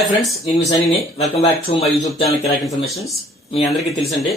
Hi friends, నేను మీ సనీని. Welcome back to my YouTube channel Kirrak informations. మీ అందరికీ తెలుసండి,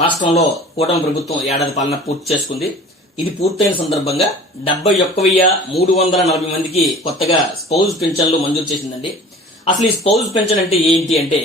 రాష్ట్రంలో కూటమి ప్రభుత్వం ఏడాది పాలన పూర్తి చేసుకుంది. ఇది పూర్తయిన సందర్భంగా 71,340 మందికి కొత్తగా స్పౌజ్ పెన్షన్లు మంజూరు చేసిందండి. అసలు ఈ స్పౌజ్ పెన్షన్ అంటే ఏంటి అంటే,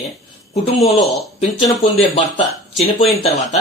కుటుంబంలో పింఛను పొందే భర్త చనిపోయిన తర్వాత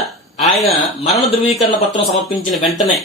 ఆయన మరణ ధృవీకరణ పత్రం సమర్పించిన వెంటనే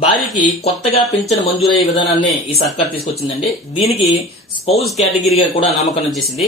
భార్యకి కొత్తగా పింఛను మంజూరయ్యే విధానాన్ని ఈ సర్కార్ తీసుకొచ్చిందండి. దీనికి స్పౌజ్ కేటగిరీగా కూడా నామకరణం చేసింది.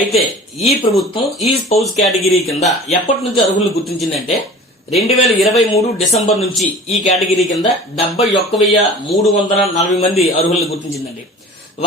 అయితే ఈ ప్రభుత్వం ఈ స్పౌజ్ కేటగిరీ కింద ఎప్పటి నుంచి అర్హులను గుర్తించిందంటే 2023 డిసెంబర్ నుంచి ఈ కేటగిరీ కింద 71,340 మంది అర్హులను గుర్తించిందండి.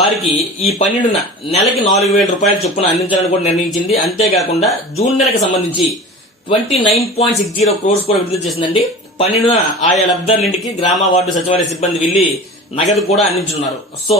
వారికి ఈ 12న నెలకి 4,000 రూపాయల చొప్పున అందించాలని కూడా నిర్ణయించింది. అంతేకాకుండా జూన్ నెలకు సంబంధించి 29.60 crores కూడా విడుదల చేసిందండి. 12న ఆయా లబ్ధిదారుల ఇంటికి గ్రామ వార్డు సచివాలయ సిబ్బంది వెళ్లి నగదు కూడా అందించనున్నారు. సో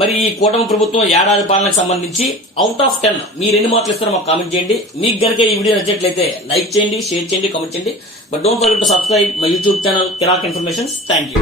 మరి ఈ కూటమి ప్రభుత్వం ఏడాది పాలనకు సంబంధించి అవుట్ ఆఫ్ 10 మీరు ఎన్ని మార్కులు ఇస్తారో మాకు కామెంట్ చేయండి. మీకు గనక ఈ వీడియో నచ్చినట్లయితే లైక్ చేయండి, షేర్ చేయండి, కామెంట్ చేయండి. But don't forget to subscribe my YouTube channel Kirrak informations. Thank you.